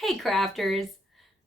Hey crafters!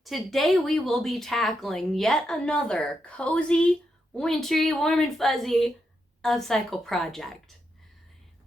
Today we will be tackling yet another cozy, wintry, warm and fuzzy upcycle project.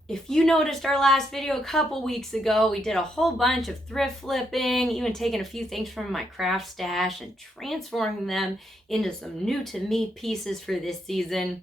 If you noticed our last video a couple weeks ago, we did a whole bunch of thrift flipping, even taking a few things from my craft stash and transforming them into some new to me pieces for this season.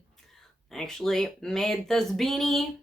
I actually made this beanie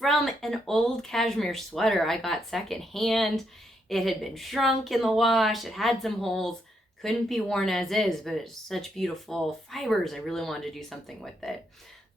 from an old cashmere sweater I got secondhand. It had been shrunk in the wash, it had some holes, couldn't be worn as is, but it's such beautiful fibers. I really wanted to do something with it.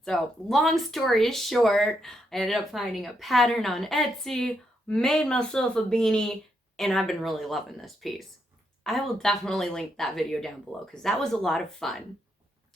So, long story short, I ended up finding a pattern on Etsy, made myself a beanie, and I've been really loving this piece. I will definitely link that video down below because that was a lot of fun.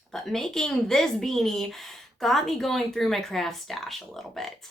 But making this beanie got me going through my craft stash a little bit.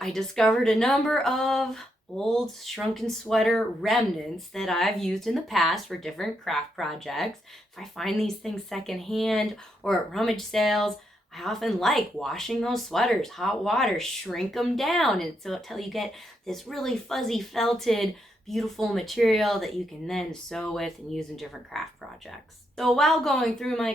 I discovered a number of old shrunken sweater remnants that I've used in the past for different craft projects. If I find these things secondhand or at rummage sales, I often like washing those sweaters, hot water, shrink them down, and so until you get this really fuzzy felted beautiful material that you can then sew with and use in different craft projects. So while going through my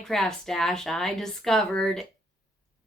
craft stash, I discovered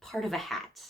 part of a hat.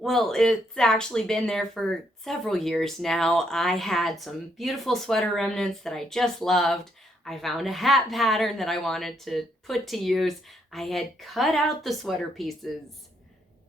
Well, it's actually been there for several years now. I had some beautiful sweater remnants that I just loved. I found a hat pattern that I wanted to put to use. I had cut out the sweater pieces.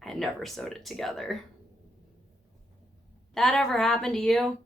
I never sewed it together. That ever happened to you?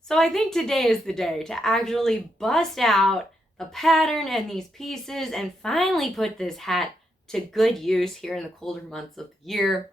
So I think today is the day to actually bust out a pattern and these pieces and finally put this hat to good use here in the colder months of the year.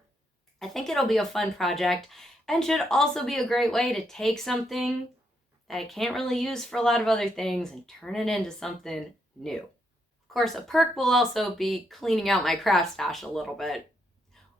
I think it'll be a fun project and should also be a great way to take something that I can't really use for a lot of other things and turn it into something new. Of course, a perk will also be cleaning out my craft stash a little bit,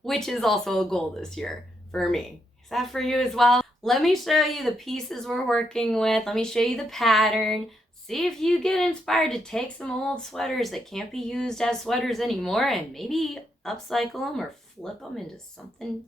which is also a goal this year for me. Is that for you as well? Let me show you the pieces we're working with. Let me show you the pattern. See if you get inspired to take some old sweaters that can't be used as sweaters anymore and maybe upcycle them or flip them into something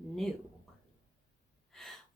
new.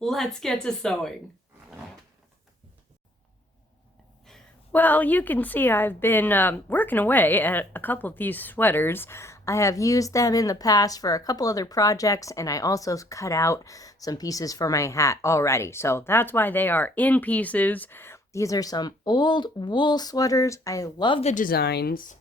Let's get to sewing. Well, you can see I've been working away at a couple of these sweaters. I have used them in the past for a couple other projects, and I also cut out some pieces for my hat already. So that's why they are in pieces. These are some old wool sweaters. I love the designs.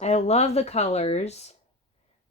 I love the colors.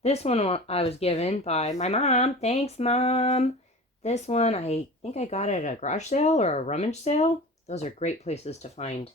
This one I was given by my mom. Thanks, Mom. This one, I think I got it at a garage sale or a rummage sale. Those are great places to find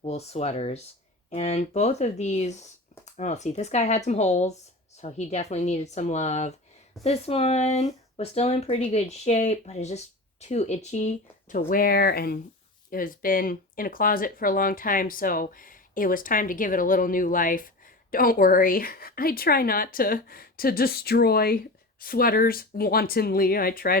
wool sweaters. And both of these, oh, see, this guy had some holes, so he definitely needed some love. This one was still in pretty good shape, but it's just too itchy to wear, and it has been in a closet for a long time, so it was time to give it a little new life. Don't worry, I try not to destroy sweaters wantonly. I try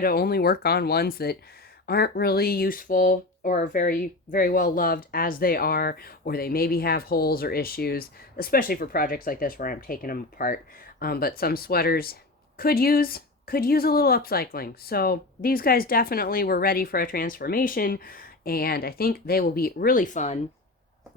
to only work on ones that aren't really useful or very, very well loved as they are, or they maybe have holes or issues, especially for projects like this where I'm taking them apart. But some sweaters could use a little upcycling. So these guys definitely were ready for a transformation, and I think they will be really fun.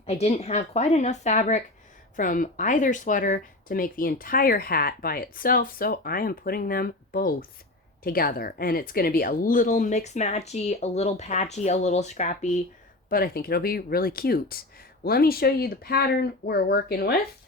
I didn't have quite enough fabric from either sweater to make the entire hat by itself, so I am putting them both together, and it's going to be a little mix-matchy, a little patchy, a little scrappy, but I think it'll be really cute. Let me show you the pattern we're working with,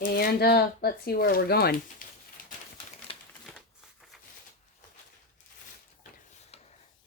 and let's see where we're going.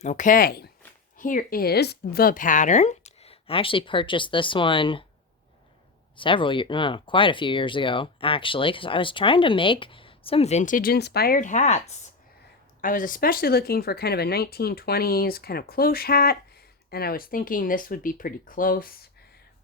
Okay, here is the pattern. I actually purchased this one quite a few years ago, actually, because I was trying to make some vintage-inspired hats. I was especially looking for kind of a 1920s kind of cloche hat, and I was thinking this would be pretty close.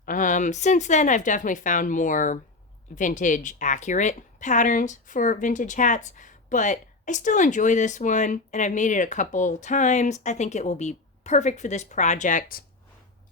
Since then, I've definitely found more vintage accurate patterns for vintage hats, but I still enjoy this one, and I've made it a couple times. I think it will be perfect for this project.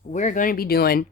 We're going to be doing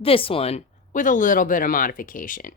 this one with a little bit of modification.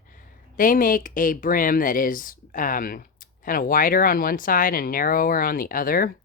They make a brim that is kind of wider on one side and narrower on the other.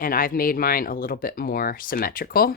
and I've made mine a little bit more symmetrical.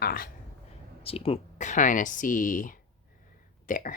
So you can kind of see there.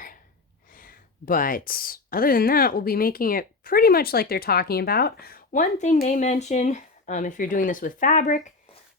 But other than that, we'll be making it pretty much like they're talking about. One thing they mention, if you're doing this with fabric,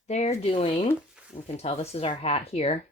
they're doing, you can tell this is our hat here,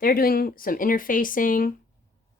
they're doing some interfacing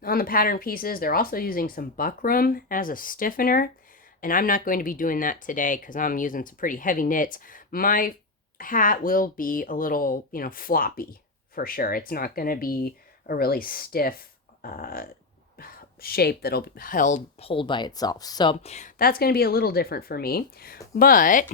on the pattern pieces. They're also using some buckram as a stiffener, and I'm not going to be doing that today because I'm using some pretty heavy knits. My hat will be a little, floppy for sure. It's not going to be a really stiff shape that'll hold by itself. So that's going to be a little different for me, but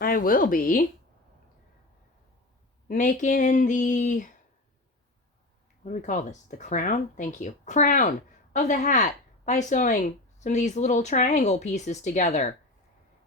I will be making the, what do we call this? The crown? Thank you. Crown of the hat by sewing some of these little triangle pieces together.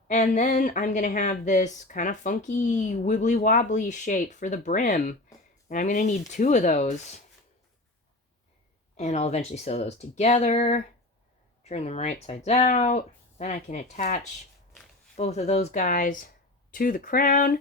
And then I'm going to have this kind of funky wibbly wobbly shape for the brim. And I'm going to need 2 of those. And I'll eventually sew those together. Turn them right sides out. Then I can attach both of those guys to the crown.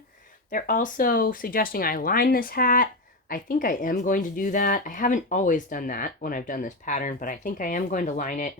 They're also suggesting I line this hat. I think I am going to do that. I haven't always done that when I've done this pattern, but I think I am going to line it.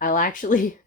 I'll actually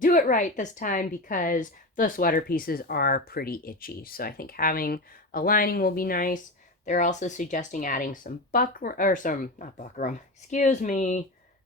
do it right this time because the sweater pieces are pretty itchy. So I think having a lining will be nice. They're also suggesting adding some grosgrain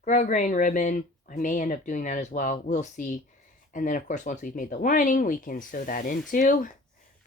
ribbon. I may end up doing that as well. We'll see. And then, of course, once we've made the lining, we can sew that into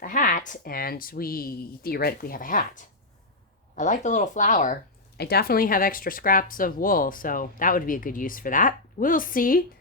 the hat, and we theoretically have a hat. I like the little flower. I definitely have extra scraps of wool, so that would be a good use for that. We'll see.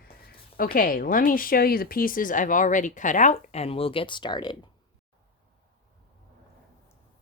Okay, let me show you the pieces I've already cut out, and we'll get started.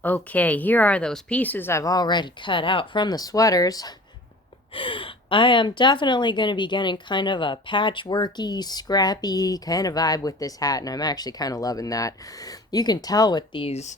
Okay, here are those pieces I've already cut out from the sweaters. I am definitely going to be getting kind of a patchworky, scrappy kind of vibe with this hat, and I'm actually kind of loving that. You can tell with these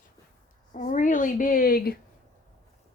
really big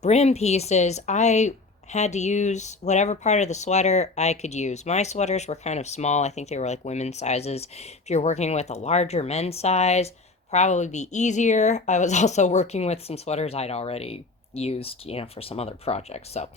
brim pieces, I had to use whatever part of the sweater I could use. My sweaters were kind of small. I think they were like women's sizes. If you're working with a larger men's size, probably be easier. I was also working with some sweaters I'd already used, for some other projects. So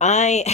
I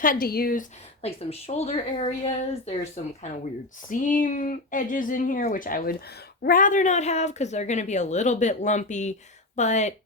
had to use like some shoulder areas. There's some kind of weird seam edges in here, which I would rather not have because they're going to be a little bit lumpy. But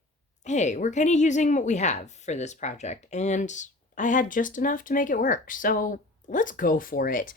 hey, we're kind of using what we have for this project, and I had just enough to make it work. So let's go for it.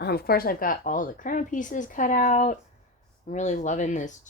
Of course, I've got all the crown pieces cut out. I'm really loving this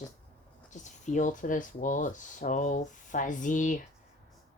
just feel to this wool. It's so fuzzy.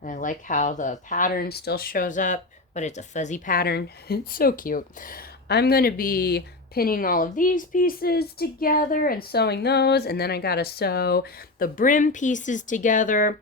And I like how the pattern still shows up, but it's a fuzzy pattern. It's so cute. I'm going to be pinning all of these pieces together and sewing those, and then I got to sew the brim pieces together.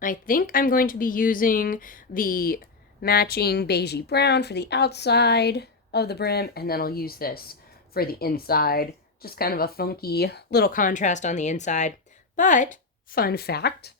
I think I'm going to be using the matching beigey brown for the outside of the brim, and then I'll use this for the inside. Just kind of a funky little contrast on the inside. But, fun fact,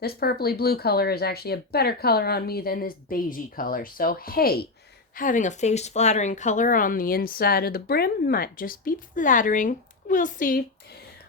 this purpley blue color is actually a better color on me than this beigey color. So, hey, having a face flattering color on the inside of the brim might just be flattering. We'll see.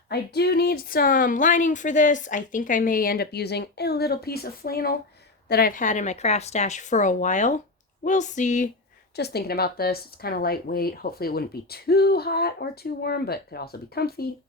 I do need some lining for this. I think I may end up using a little piece of flannel that I've had in my craft stash for a while. We'll see. Just thinking about this. It's kind of lightweight. Hopefully it wouldn't be too hot or too warm, but it could also be comfy.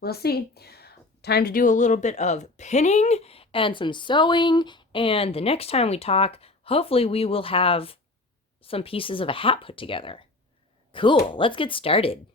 We'll see. Time to do a little bit of pinning and some sewing, and the next time we talk, hopefully we will have some pieces of a hat put together. Cool, let's get started.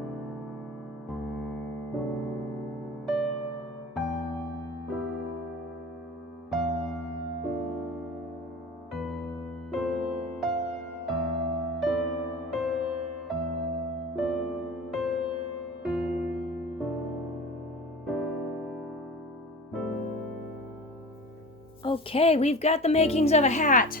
Okay, we've got the makings of a hat.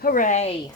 Hooray!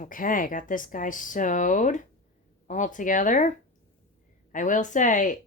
Okay, I got this guy sewed all together. I will say,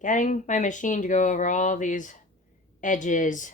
getting my machine to go over all these edges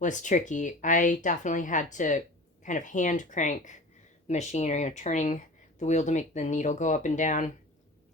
was tricky. I definitely had to kind of hand crank the machine, or turning the wheel to make the needle go up and down,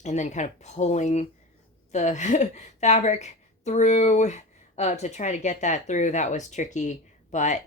and then kind of pulling the fabric through to try to get that through. That was tricky, but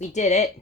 we did it.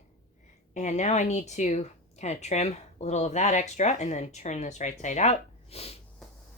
And now I need to kind of trim a little of that extra and then turn this right side out.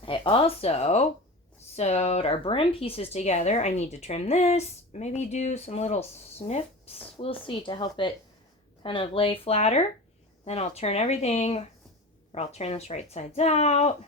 I also sewed our brim pieces together. I need to trim this, maybe do some little snips, we'll see, to help it kind of lay flatter. Then I'll turn everything, or I'll turn this right sides out.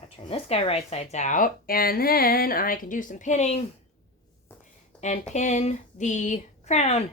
I'll turn this guy right sides out, and then I can do some pinning and pin the crown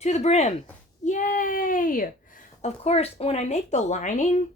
to the brim. Yay! Of course, when I make the lining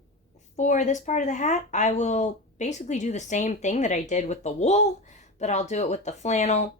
for this part of the hat, I will basically do the same thing that I did with the wool, but I'll do it with the flannel,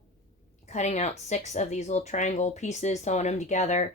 cutting out 6 of these little triangle pieces, sewing them together,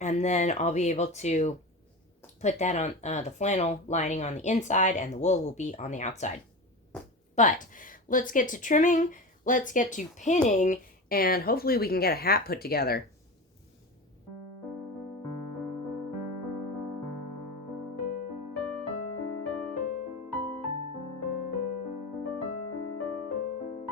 and then I'll be able to put that on the flannel lining on the inside, and the wool will be on the outside. But let's get to trimming, let's get to pinning, and hopefully we can get a hat put together.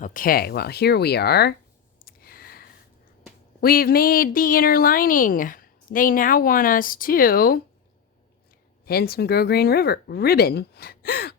Okay, well, here we are. We've made the inner lining. They now want us to pin some grosgrain ribbon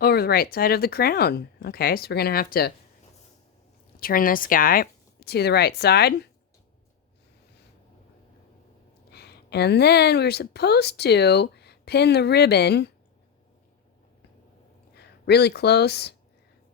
over the right side of the crown. Okay, so we're going to have to turn this guy to the right side. And then we're supposed to pin the ribbon really close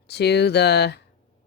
to the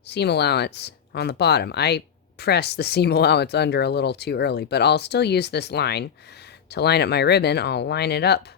seam allowance on the bottom. I pressed the seam allowance under a little too early, but I'll still use this line to line up my ribbon. I'll line it up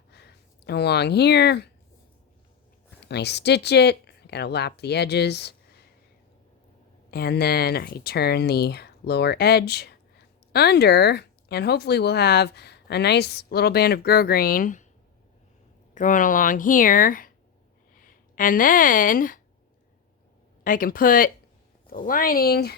along here. I stitch it. I gotta lap the edges. And then I turn the lower edge under, and hopefully we'll have a nice little band of grosgrain growing along here. And then I can put the lining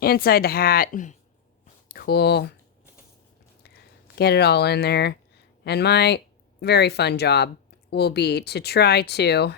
inside the hat. Cool. Get it all in there. And my very fun job will be to try to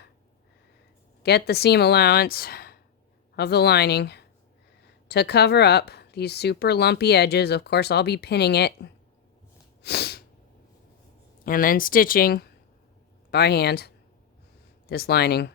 get the seam allowance of the lining to cover up these super lumpy edges. Of course, I'll be pinning it and then stitching by hand this lining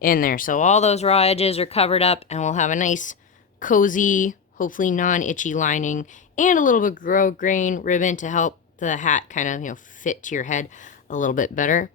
in there. So all those raw edges are covered up, and we'll have a nice, cozy, hopefully non-itchy lining, and a little bit of grosgrain ribbon to help the hat kind of, fit to your head a little bit better.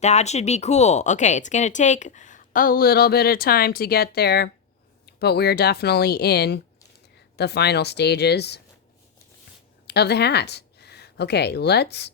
That should be cool. Okay, it's going to take a little bit of time to get there, but we're definitely in the final stages of the hat. Okay, let's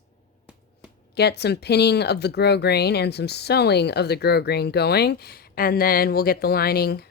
get some pinning of the grosgrain and some sewing of the grosgrain going, and then we'll get the lining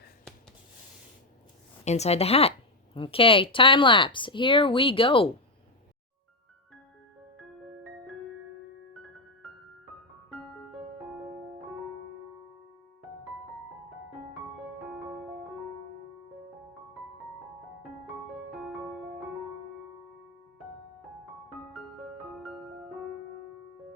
inside the hat. Okay, time lapse. Here we go.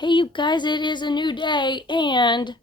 Hey, you guys, it is a new day, and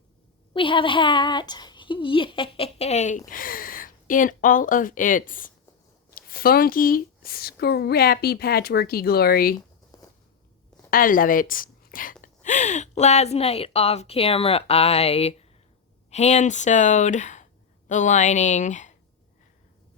we have a hat. Yay! In all of its funky, scrappy, patchworky glory. I love it. Last night off camera, I hand sewed the lining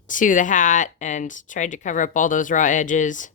to the hat and tried to cover up all those raw edges.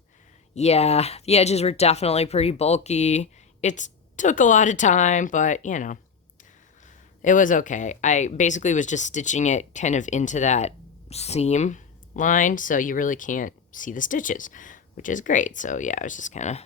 Yeah, the edges were definitely pretty bulky. It took a lot of time, but it was okay. I basically was just stitching it kind of into that seam line, so you really can't see the stitches, which is great. So yeah, I was just kind of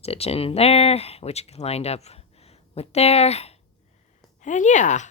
stitching there, which lined up with there. And yeah,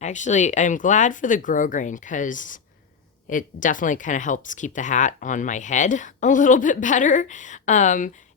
actually, I'm glad for the grosgrain because it definitely kind of helps keep the hat on my head a little bit better.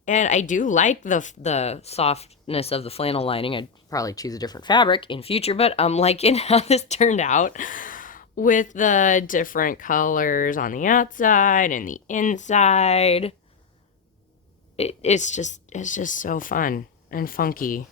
And I do like the softness of the flannel lining. I'd probably choose a different fabric in future, but I'm liking how this turned out with the different colors on the outside and the inside. It's just so fun and funky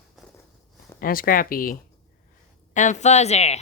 and scrappy and fuzzy,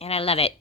and I love it.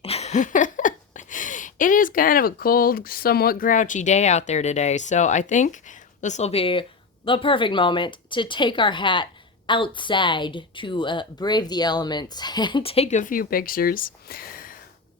It is kind of a cold, somewhat grouchy day out there today, so I think this will be the perfect moment to take our hat outside to brave the elements and take a few pictures.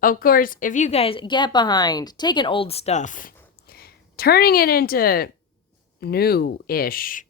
Of course, if you guys get behind taking old stuff, turning it into new-ish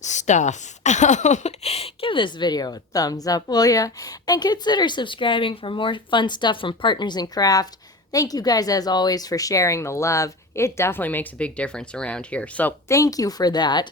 stuff, give this video a thumbs up, will ya? And consider subscribing for more fun stuff from Partners in Craft. Thank you guys, as always, for sharing the love. It definitely makes a big difference around here. So thank you for that.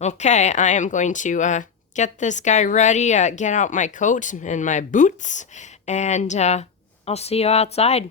Okay, I am going to get this guy ready, get out my coat and my boots, and I'll see you outside.